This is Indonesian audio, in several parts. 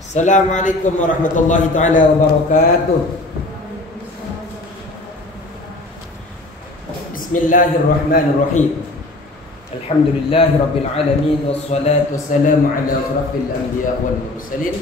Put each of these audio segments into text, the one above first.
Assalamualaikum warahmatullahi taala wabarakatuh. Bismillahirrahmanirrahim. Alhamdulillahi rabbil alamin wassalatu wassalamu ala asyrafil anbiya wal mursalin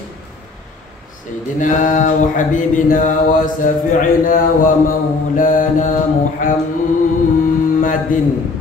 sayyidina wa habibina wa safi'ina wa maulana Muhammadin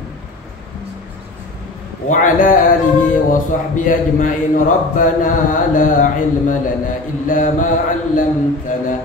wa ala alihi wa sahbihi ajma'in. Rabbana la ilma lana illa ma 'allamtana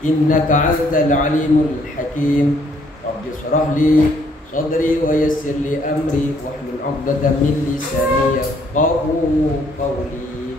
innaka antal alimul hakim. Rabbi shrah li sadri wa yassir li amri wahlul 'uqdatam min lisani yafqahu qawli.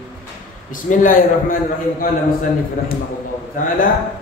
Bismillahirrahmanirrahim. Qala musannif rahimahullah taala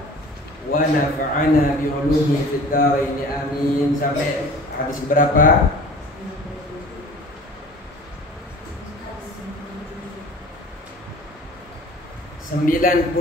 wa nafa'ana bi 'ulumihi fid dharain amin. Sampai hadis berapa? 97.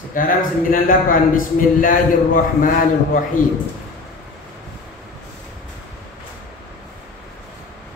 Sekarang 98. Bismillahirrahmanirrahim.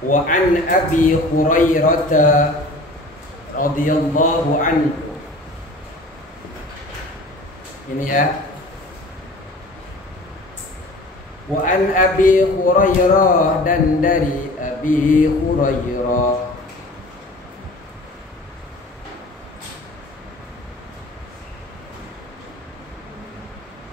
Wa an Abi Hurairah radhiyallahu anhu. Ini ya. Wa an Abi Hurairah, dan dari Abi Hurairah.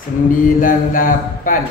Sembilan delapan.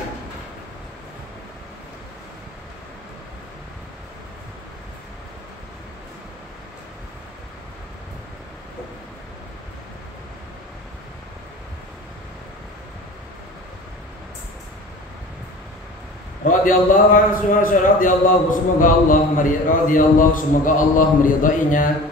Semoga Allah meridainya.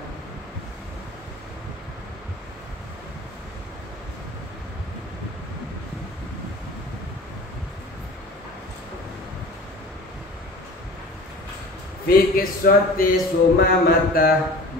Fi qissati Sumamah,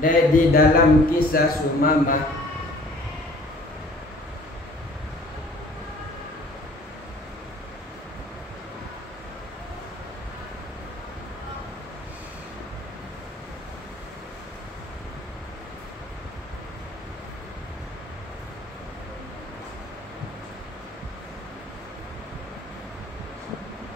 di dalam kisah Sumamah.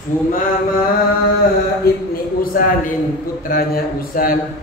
Sumamah ibni Usalin, putranya Usal.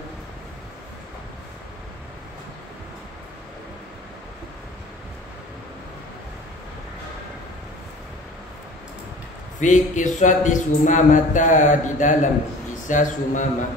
Fi qissati Sumamata, di dalam kisah Sumamah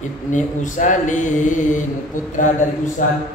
ibni Usalin, putra dari Usal.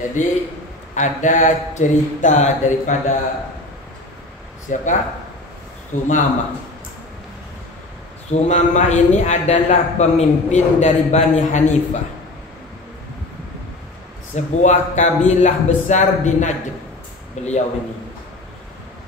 Jadi ada cerita daripada siapa? Sumamah. Sumamah ini adalah pemimpin dari Bani Hanifah, sebuah kabilah besar di Najd. Beliau ini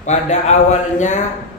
pada awalnya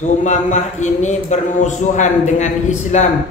Sumamah ini bermusuhan dengan Islam,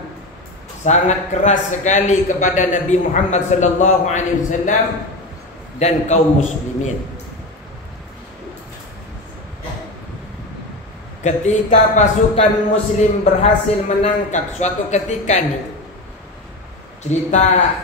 sangat keras sekali kepada Nabi Muhammad SAW dan kaum muslimin. Ketika pasukan muslim berhasil menangkap suatu ketika nih, cerita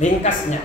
ringkasnya.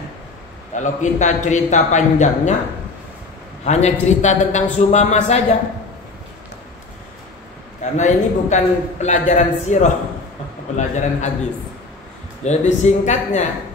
Kalau kita cerita panjangnya, hanya cerita tentang Sumamah saja. Karena ini bukan pelajaran sirah, pelajaran hadis. Jadi singkatnya,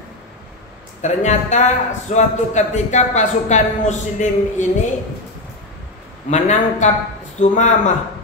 ternyata suatu ketika pasukan muslim ini menangkap Sumamah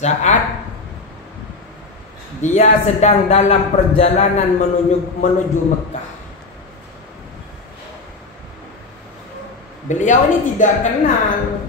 saat dia sedang dalam perjalanan menuju Mekah. Beliau ini tidak kenal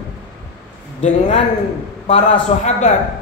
dengan para sahabat.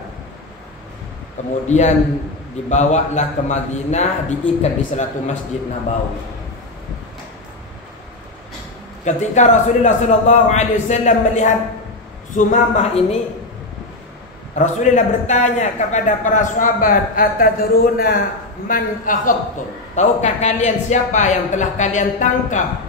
Kemudian dibawalah ke Madinah, diikat di satu masjid Nabawi. Ketika Rasulullah SAW melihat Sumamah ini, Rasulullah bertanya kepada para sahabat, atadruna man akhadtum? Tahukah kalian siapa yang telah kalian tangkap?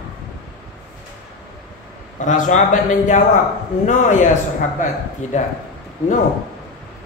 Para sahabat menjawab, no ya sahabat, tidak. No,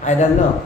I don't know.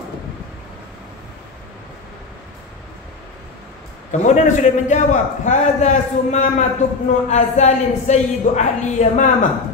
Kemudian Rasulullah menjawab, hadza Sumamah ibnu Azalin sayyidu ahli Yamamah.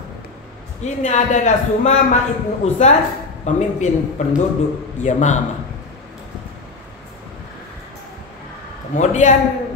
Ini adalah Sumamah ibnu Uzal, pemimpin penduduk Yamamah. Kemudian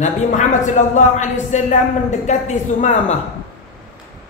Nabi Muhammad SAW mendekati Sumamah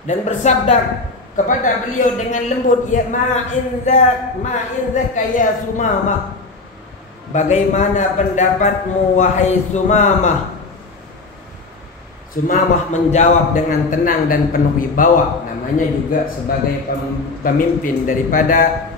dan bersabda kepada beliau dengan lembut, ya ma'inzaka ya Sumamah, bagaimana pendapatmu wahai Sumamah? Sumamah menjawab dengan tenang dan penuh wibawa. Namanya juga sebagai pemimpin daripada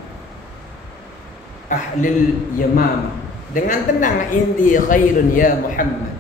Ahlul Yamamah. Dengan tenang, indi khairun ya Muhammad,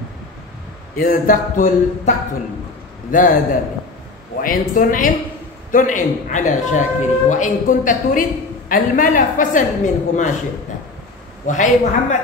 idza taqtul dzadami, wa in tun'im ala syakiri, wa in kunta turid al-mala fasal minhu ma syi'ta. Wahai Muhammad,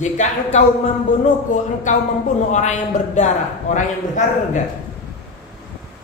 jika engkau membunuhku, engkau membunuh orang yang berdarah, orang yang berharga.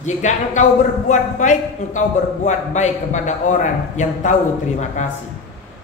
Jika engkau berbuat baik, engkau berbuat baik kepada orang yang tahu terima kasih.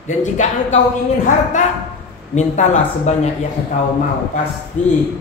Dan jika engkau ingin harta, mintalah sebanyak yang engkau mau. Pasti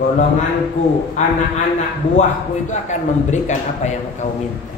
golonganku, anak-anak buahku itu akan memberikan apa yang engkau minta.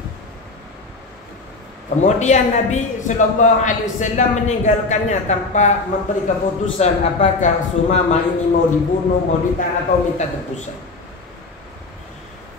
Kemudian Nabi SAW meninggalkannya tanpa memberi keputusan apakah Sumamah ini mau dibunuh, mau ditahan atau minta tebusan.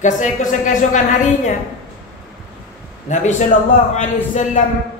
Keesokan harinya Nabi SAW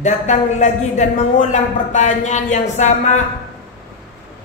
datang lagi dan mengulang pertanyaan yang sama,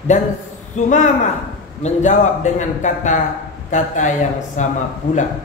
dan Sumamah menjawab dengan kata-kata yang sama pula.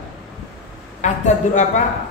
Atadur apa?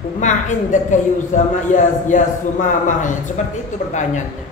Ma'indaka yusama ya Sumamah. Seperti itu pertanyaannya.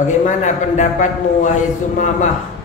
Bagaimana pendapatmu wahai Sumamah?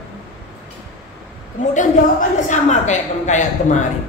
Kemudian jawabannya sama kayak kemarin.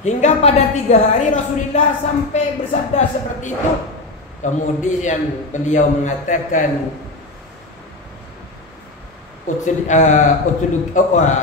Hingga pada 3 hari Rasulullah sampai bersabda seperti itu. Kemudian beliau mengatakan,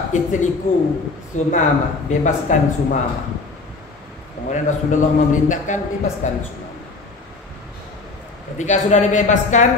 Itliku Sumamah, bebaskan Sumamah. Kemudian Rasulullah memerintahkan, bebaskan Sumamah. Ketika sudah dibebaskan,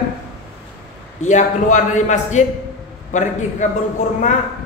ia keluar dari masjid, pergi ke kebun kurma.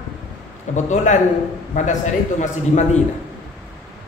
Kebetulan pada saat itu masih di Madinah.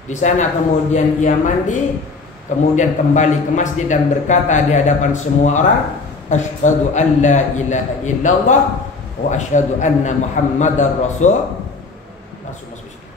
Di sana kemudian ia mandi, kemudian kembali ke masjid dan berkata di hadapan semua orang, asyhadu an la ilaha illallah wa asyhadu anna Muhammadar Rasul. Langsung masuk Islam.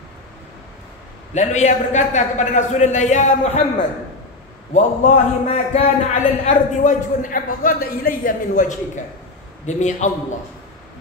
Lalu ia berkata kepada Rasulullah, ya Muhammad, wallahi ma kana 'alal ardi wajhun abghada ilayya min wajhika. Demi Allah,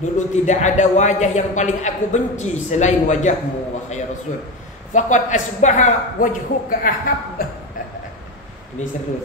dulu tidak ada wajah yang paling aku benci selain wajahmu wahai Rasul. Faqad asbaha wajhuka ahab. Ini seru.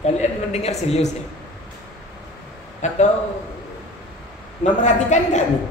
Kalian mendengar serius ya? Atau memerhatikan kami?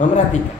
Memerhatikan.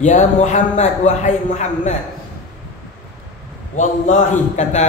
Ya Muhammad, wahai Muhammad, wallahi, kata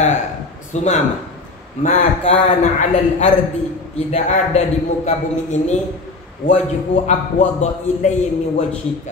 Sumamah, maka 'alal ardi, tidak ada di muka bumi ini, wajhu abwadha ilayya min wajhika,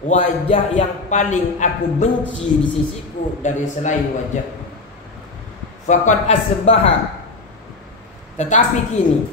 wajah yang paling aku benci di sisiku dari selain wajah. Faqad asbaha, tetapi kini,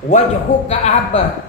wajhuka ahabba,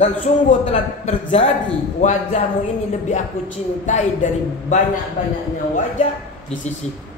dan sungguh telah terjadi wajahmu ini lebih aku cintai dari banyak-banyaknya wajah di sisiku.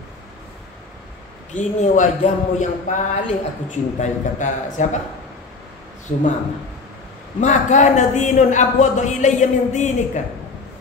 Kini wajahmu yang paling aku cintai, kata siapa? Sumamah. Maka nadinun abwadu ilayya min dinika.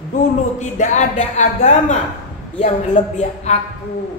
Dulu tidak ada agama yang lebih aku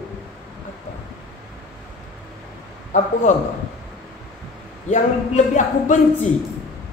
yang lebih aku benci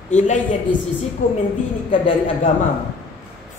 ilayya di sisiku min dinika dari agamamu.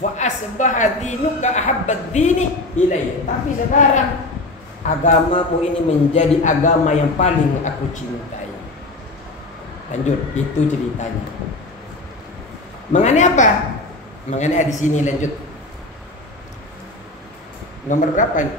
Fa asbaha dinuka ahabbad dini ilayya. Tapi sekarang agamamu ini menjadi agama yang paling aku cintai. Lanjut, itu ceritanya. Mengenai apa? Mengenai hadis ini, lanjut. Nomor berapa ini?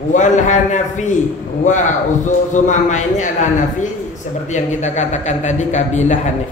Wal Hanafi wa usul Sumama ini al Hanafi, seperti yang kita katakan tadi, kabilah Hanif.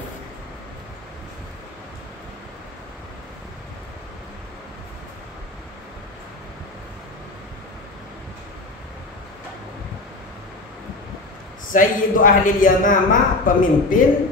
Sayyidu ahli Yamama, pemimpin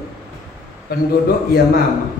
penduduk Yamama.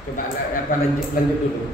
Coba lanjut dulu.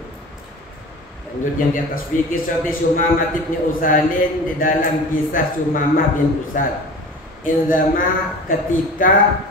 Lanjut yang di atas. Fi kisah Sumamah bin Usalin, di dalam kisah Sumamah bin Usal. Indama, ketika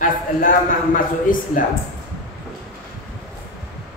aslamah masuk Islam.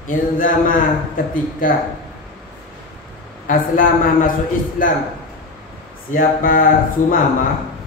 Indama, ketika aslamah masuk Islam. Siapa Sumamah?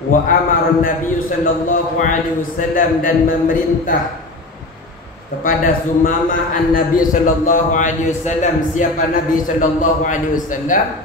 Wa amara Nabi sallallahu alaihi wasallam, dan memerintah kepada Sumamah an-Nabi sallallahu alaihi wasallam. Siapa Nabi sallallahu alaihi wasallam?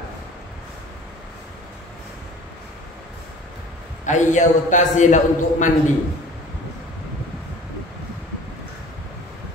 Ayyautasila, untuk mandi.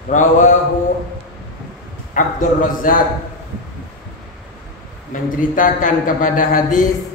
Rawahu Abdur Razzaq, menceritakan kepada hadis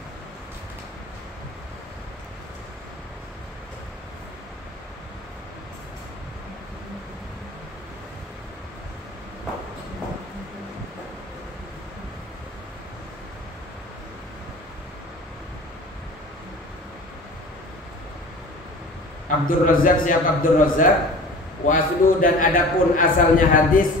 Abdur Razzaq. Siapa Abdur Razzaq? Waslu, dan adapun asalnya hadis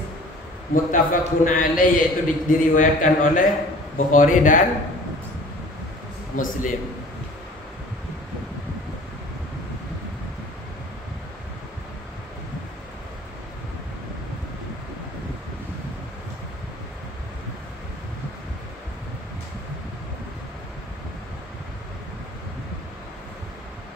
muttafaqun alaih, yaitu diriwayatkan oleh Bukhari dan Muslim.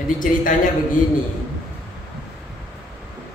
Jadi ceritanya begini.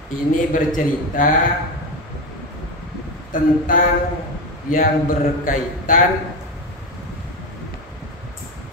Ini bercerita tentang yang berkaitan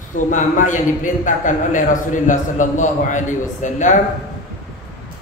Sumamah yang diperintahkan oleh Rasulullah sallallahu alaihi wasallam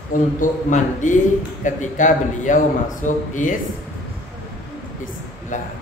untuk mandi ketika beliau masuk Islam.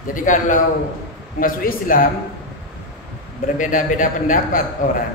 Jadi kalau masuk Islam berbeda-beda pendapat orang.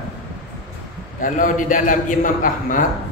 Kalau di dalam Imam Ahmad,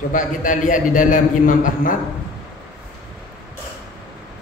coba kita lihat di dalam Imam Ahmad.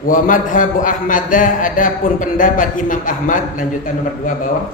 Wa madhabu Ahmadah, adapun pendapat Imam Ahmad, lanjutan nomor 2 bawah.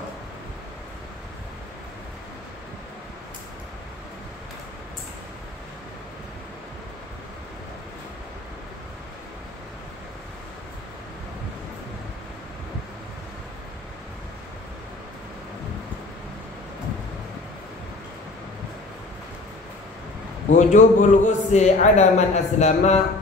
Wujubul ghusli ala man aslama.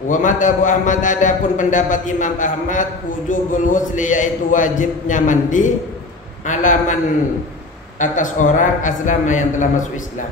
Wa madhabu Ahmad, adapun pendapat Imam Ahmad, wujubul ghusli, yaitu wajibnya mandi, ala man, atas orang, aslama, yang telah masuk Islam.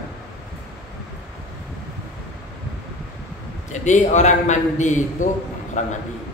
Jadi orang mandi itu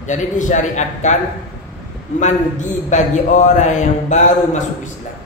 jadi disyariatkan mandi bagi orang yang baru masuk Islam.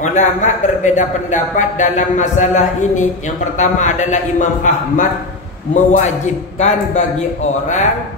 Ulama berbeda pendapat dalam masalah ini. Yang pertama adalah Imam Ahmad mewajibkan bagi orang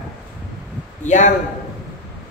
yang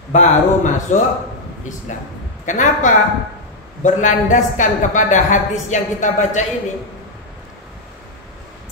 baru masuk Islam. Kenapa? Berlandaskan kepada hadis yang kita baca ini,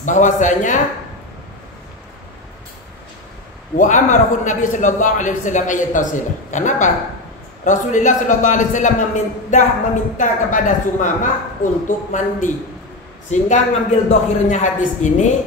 bahwasanya wa amarahu Nabi sallallahu alaihi wasallam ayatasila. Kenapa? Rasulullah sallallahu alaihi wasallam meminta kepada Sumamah untuk mandi. Sehingga ngambil dohirnya hadis ini,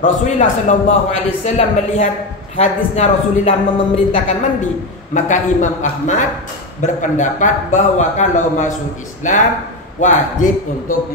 Rasulullah sallallahu alaihi wasallam melihat hadisnya Rasulullah memerintahkan mandi, maka Imam Ahmad berpendapat bahwa kalau masuk Islam wajib untuk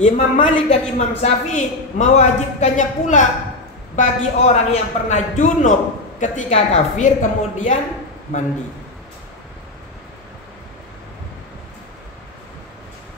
Imam Malik dan Imam Syafi'i mewajibkannya pula bagi orang yang pernah junub ketika kafir kemudian mandi.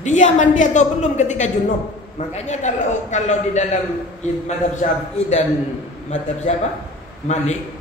Dia mandi atau belum ketika junub? Makanya kalau di dalam mazhab Syafi'i dan mazhab siapa? Malik,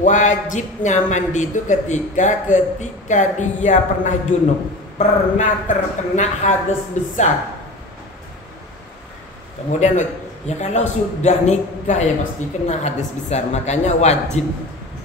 wajibnya mandi itu ketika dia pernah junub, pernah terkena hadas besar. Kemudian ya kalau sudah nikah ya pasti kena hadas besar, makanya wajib.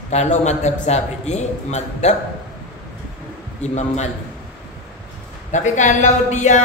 Kalau mazhab Syafi'i, mazhab Imam Malik. Tapi kalau dia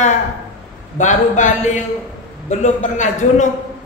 baru balik, belum pernah junub,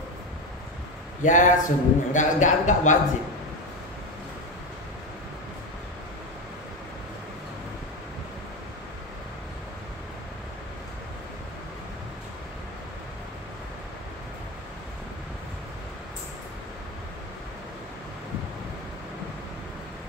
ya sunnah, enggak wajib.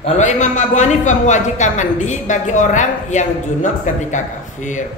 Kalau Imam Abu Hanifah mewajibkan mandi bagi orang yang junub ketika kafir.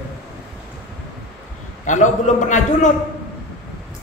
Kalau belum pernah junub,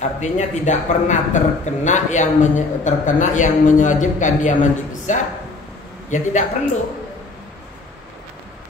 artinya tidak pernah terkena yang mewajibkan dia mandi besar, ya tidak perlu.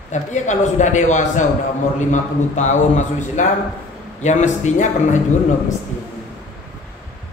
Tapi ya kalau sudah dewasa, udah umur 50 tahun masuk Islam, ya mestinya pernah junub mestinya.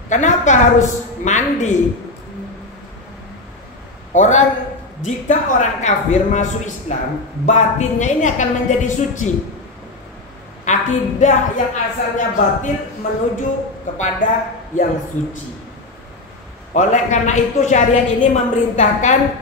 Kenapa harus mandi? Jika orang kafir masuk Islam, batinnya ini akan menjadi suci. Akidah yang asalnya batil menuju kepada yang suci. Oleh karena itu syariat ini memerintahkan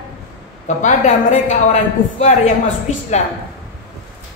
kepada mereka orang kufar yang masuk Islam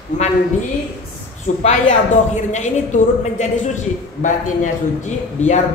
mandi supaya dohirnya ini turut menjadi suci. Batinnya suci biar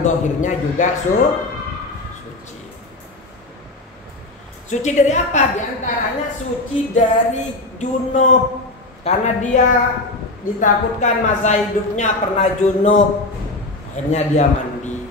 dohirnya juga suci. Suci dari apa? Di antaranya suci dari junub. Karena dia ditakutkan masa hidupnya pernah junub, akhirnya dia mandi.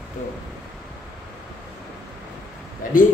Itu. Jadi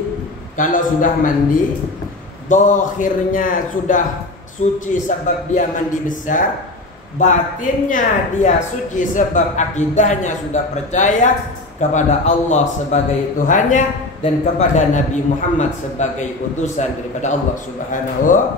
kalau sudah mandi, dohirnya sudah suci sebab dia mandi besar, batinnya dia suci sebab akidahnya sudah percaya kepada Allah sebagai Tuhannya dan kepada Nabi Muhammad sebagai utusan daripada Allah Subhanahu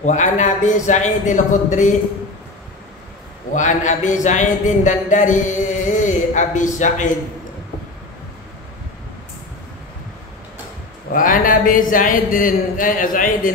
wa an Abi Sa'id al-Khudri wa an Abi Sa'id dan dari Abi Sa'id wa an Abi Sa'id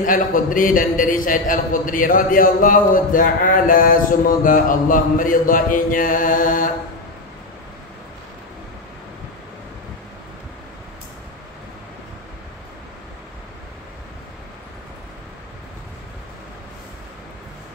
al-Khudri dan dari Sa'id al-Khudri radhiyallahu ta'ala, semoga Allah meridainya.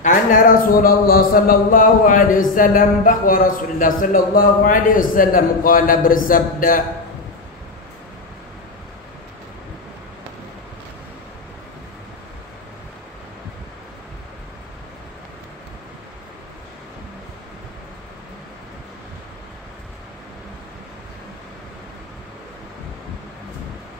Anna Rasulullah sallallahu alaihi wasallam, bahwa Rasulullah sallallahu alaihi wasallam qala, bersabda,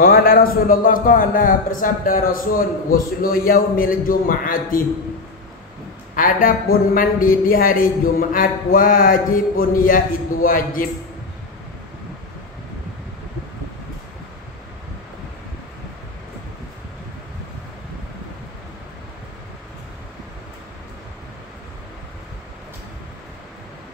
qala Rasulullah, qala bersabda Rasul, ghuslu yaumil jum'ati, adapun mandi di hari Jumat, wajibun, yaitu wajib.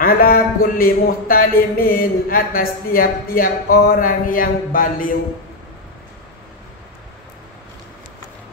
Ala kulli muhtalimin, atas tiap-tiap orang yang baliw.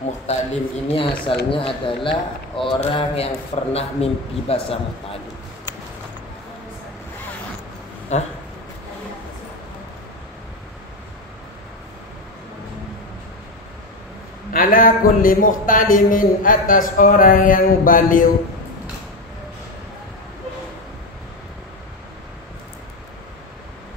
Muhtalim ini asalnya adalah orang yang pernah mimpi basah muhtalim. Hah? Ala kulli muhtalimin, atas orang yang baliw.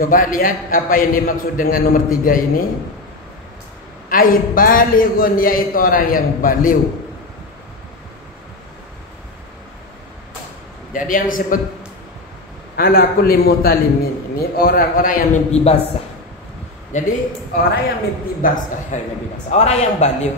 Coba lihat apa yang dimaksud dengan nomor 3 ini. Ai balighun, yaitu orang yang baliw. Jadi yang disebut ala kulli mutalimin ini orang-orang yang mimpi basah. Jadi orang yang mimpi basah, orang yang baligh.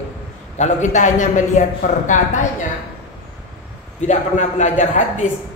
Kalau kita hanya melihat perkataannya, tidak pernah belajar hadis,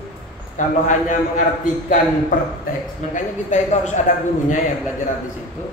kalau hanya mengartikan per teks, makanya kita itu harus ada gurunya ya belajar hadis itu.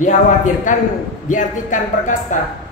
Dikhawatirkan diartikan perkata.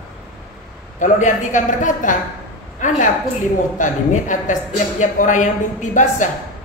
Kalau diartikan perkata, ala kulli muhtalimin, atas tiap-tiap orang yang mimpi basah.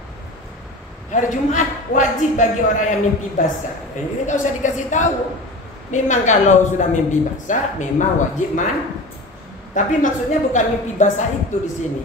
Hari Jumat wajib bagi orang yang mimpi basah. Ini tidak usah dikasih tahu. Memang kalau sudah mimpi basah, memang wajib tapi maksudnya bukan mimpi basah itu di sini.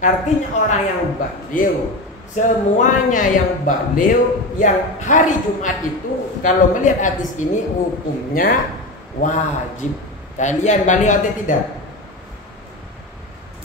Artinya orang yang baligh, semuanya yang baligh yang hari Jumat itu, kalau melihat hadis ini hukumnya wajib. Kalian baligh atau tidak?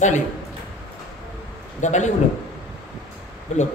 Baligh? Udah baligh belum? Belum.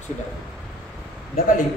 Sudah. Udah baligh.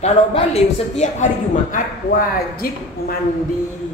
Kalau baligh setiap hari Jumat wajib mandi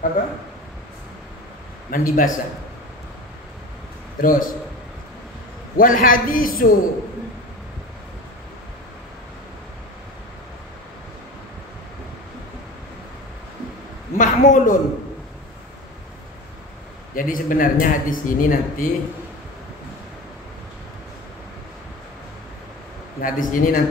apa? Mandi basah. Terus wal hadisu mahmulun. Jadi sebenarnya hadis ini nanti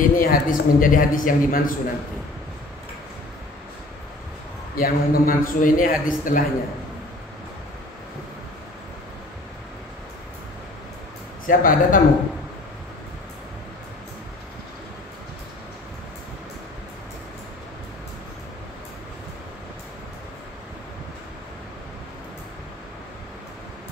ini hadis menjadi hadis yang dimansu nanti. Yang memansu ini hadis setelahnya. Siapa, ada tamu?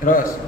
Terus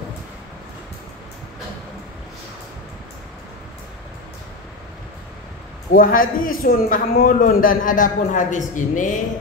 wa hadisun mahmulun, dan adapun hadis ini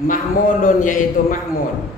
mahmulun yaitu mahmul.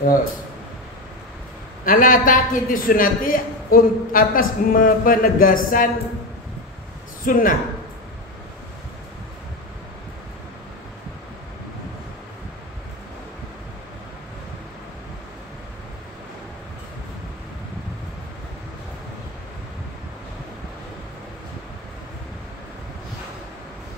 Terus ala ta'kidi sunnati, atas penegasan sunnah.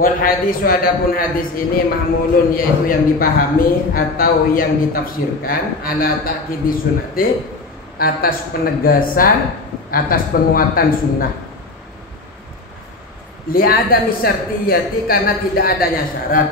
Wal hadisu, adapun hadis ini mahmulun yaitu yang dipahami atau yang ditafsirkan ala ta'kidi sunnati, atas penegasan, atas penguatan sunnah. Li'adami syartiyati, karena tidak adanya syarat.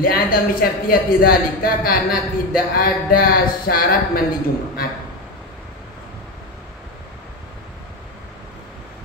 Li'adami syartiyati dzalika, karena tidak ada syarat mandi Jumat.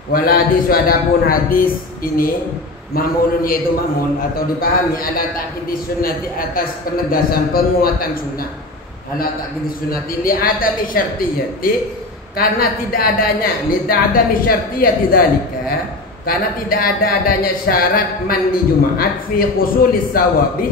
Wal hadis, adapun hadis ini mahmulun yaitu mahmul atau dipahami ala ta'kidi sunnati, atas penegasan penguatan sunnah. Ala ta'kidi sunnati li adami syartiyati, karena tidak adanya, li adami syartiyati dzalika, karena tidak adanya syarat mandi Jumat fi husulis sawabi,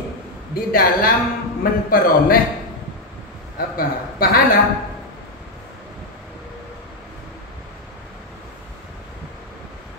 di dalam memperoleh apa? Pahala.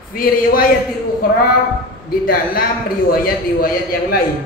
Fi riwayatil ukhra, di dalam riwayat-riwayat yang lain.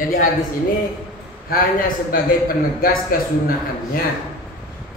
Jadi hadis ini hanya sebagai penegas kesunahannya,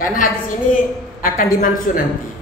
karena hadis ini akan dimansu nanti,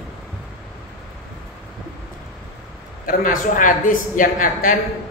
termasuk hadis yang akan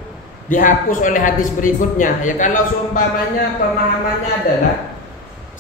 dihapus oleh hadis berikutnya. Ya, kalau seumpamanya pemahamannya adalah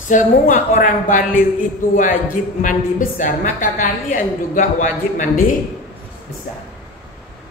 semua orang baligh itu wajib mandi besar, maka kalian juga wajib mandi besar.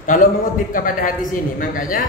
Kalau mengutip kepada hadis ini, makanya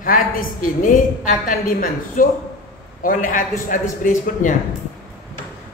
hadis ini akan dimansuh oleh hadis-hadis berikutnya,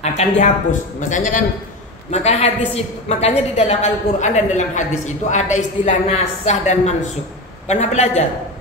akan dihapus. Makanya di dalam Al-Quran dan dalam hadis itu ada istilah nasah dan mansukh. Pernah belajar?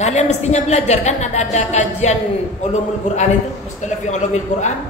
Kalian mestinya belajar kan, ada kajian ulumul Quran itu, mustalah fi ulumil Quran,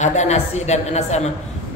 ada nasih dan nasah.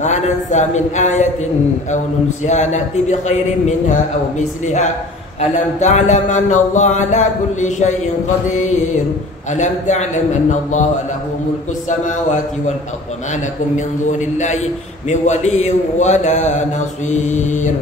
Ma nansa min ayatin aw nunsiha na'ti bi khairin minha aw misliha. Alam ta'lam anna Allah ala kulli syai'in qadir. Alam ta'lam anna Allah lahu mulku samawati wal ardh wa ma lakum min dunillahi min waliyyin wa la nasir.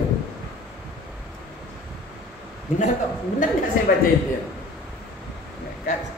Benar enggak saya baca itu ya?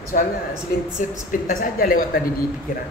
Soalnya sepintas saja lewat tadi di pikiran.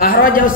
Ahrajau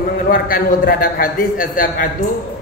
mengeluarkan terhadap hadis as-sab'atu,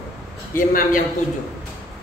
imam yang 7.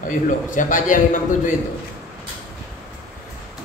Ayo loh, siapa aja yang imam 7 itu?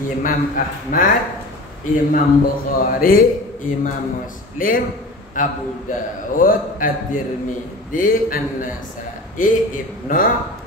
Imam Ahmad, Imam Bukhari, Imam Muslim, Abu Daud, At-Tirmidzi, An-Nasa'i, Ibnu.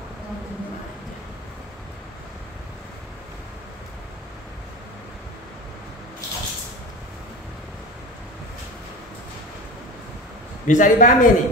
Bisa dipahami nih.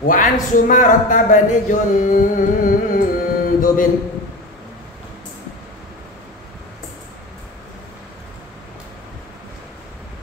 Wa an Sumarah bani Jundubin.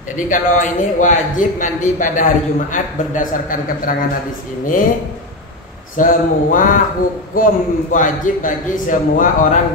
Jadi kalau ini wajib mandi pada hari Jumat berdasarkan keterangan hadis ini, semua hukum wajib bagi semua orang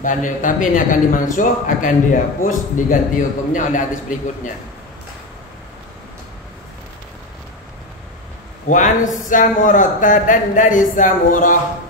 baligh. Tapi ini akan dimansuh, akan dihapus, diganti hukumnya oleh hadis berikutnya. Wan Samurah, dan dari Samurah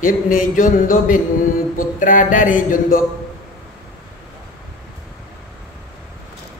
ibni Jundubin, putra dari Jundub.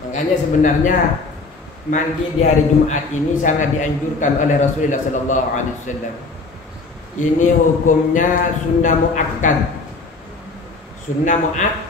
Makanya sebenarnya mandi di hari Jumat ini sangat dianjurkan oleh Rasulullah sallallahu alaihi wasallam. Ini hukumnya sunnah muakkad. Sunnah muakkad.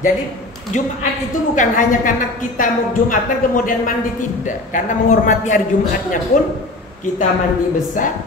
Jadi Jumat itu bukan hanya karena kita mau Jumatan kemudian mandi, tidak. Karena menghormati hari Jumatnya pun kita mandi besar.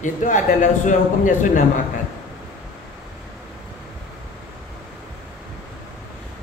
Itu adalah hukumnya sunnah muakkad.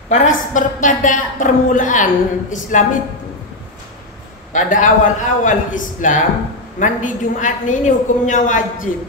Pada permulaan Islam itu, pada awal-awal Islam, mandi Jumat ini hukumnya wajib.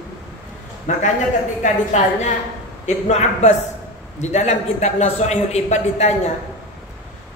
Makanya ketika ditanya Ibnu Abbas di dalam kitab Nasuhul Ibad, ditanya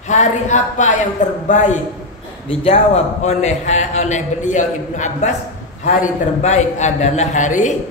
hari apa yang terbaik, dijawab oleh beliau Ibnu Abbas, hari terbaik adalah hari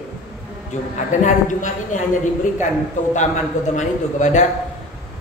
Jumat. Dan hari Jumat ini hanya diberikan keutamaan itu kepada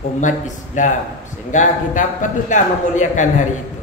umat Islam, sehingga kita patutlah memuliakan hari itu.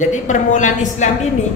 Jadi permulaan Islam ini,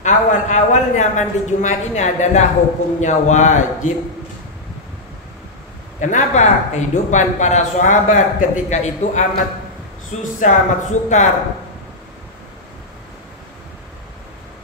awal-awalnya mandi Jumat ini adalah hukumnya wajib. Kenapa? Kehidupan para sahabat ketika itu amat susah, amat sukar.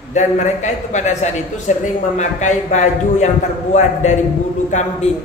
Dan mereka itu pada saat itu sering memakai baju yang terbuat dari bulu kambing.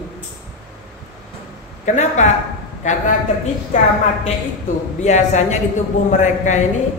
Kenapa? Karena ketika pakai itu biasanya di tubuh mereka ini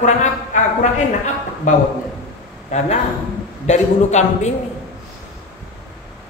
kurang enak baunya. Karena dari bulu kambing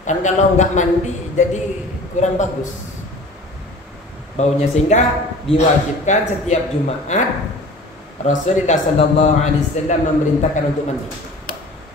kan, kalau nggak mandi jadi kurang bagus baunya, sehingga diwajibkan setiap Jumat Rasulullah sallallahu alaihi wasallam memerintahkan untuk mandi.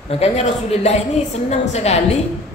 Makanya Rasulullah ini senang sekali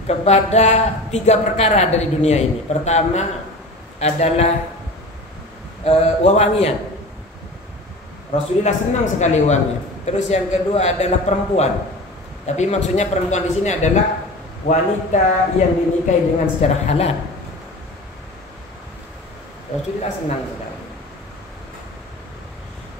kepada 3 perkara dari dunia ini. Pertama adalah wewangian. Rasulullah senang sekali wewangian. Terus yang kedua adalah perempuan. Tapi maksudnya perempuan di sini adalah wanita yang dinikahi dengan secara halal. Rasulullah senang sekali.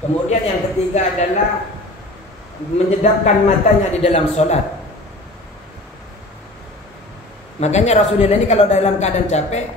Kemudian yang ketiga adalah menyedapkan matanya di dalam sholat. Makanya Rasulullah ini kalau dalam keadaan capek,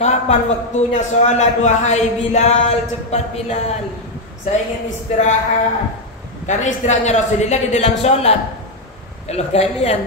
kapan waktunya sholat? Wahai Bilal, cepat Bilal, saya ingin istirahat. Karena istirahatnya Rasulullah di dalam sholat. Kalau kalian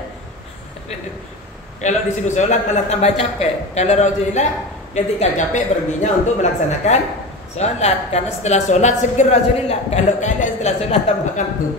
kalau disuruh sholat malah tambah capek. Kalau Rasulullah ketika capek perginya untuk melaksanakan Sholat, karena setelah sholat seger Rasulullah. Kalau kalian setelah sholat tambah ngantuk.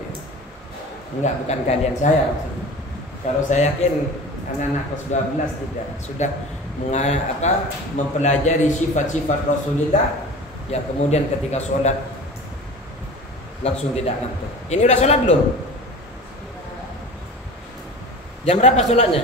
Enggak, bukan kalian, saya. Kalau saya yakin anak-anak kelas 12 tidak sudah mempelajari sifat-sifat Rasulullah, ya kemudian ketika sholat langsung tidak ngantuk. Ini udah sholat belum? Jam berapa sholatnya?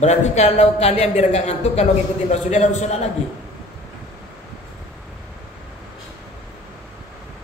Berarti kalau kalian biar nggak ngantuk, kalau ngikutin Rasulullah harus sholat lagi.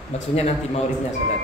Maksudnya nanti maghribnya sholat.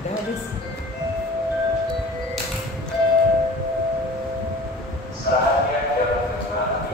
Sudah habis.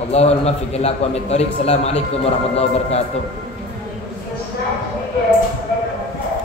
Allahul muwaffiq ila aqwamit thoriq. Assalamualaikum warahmatullahi wabarakatuh.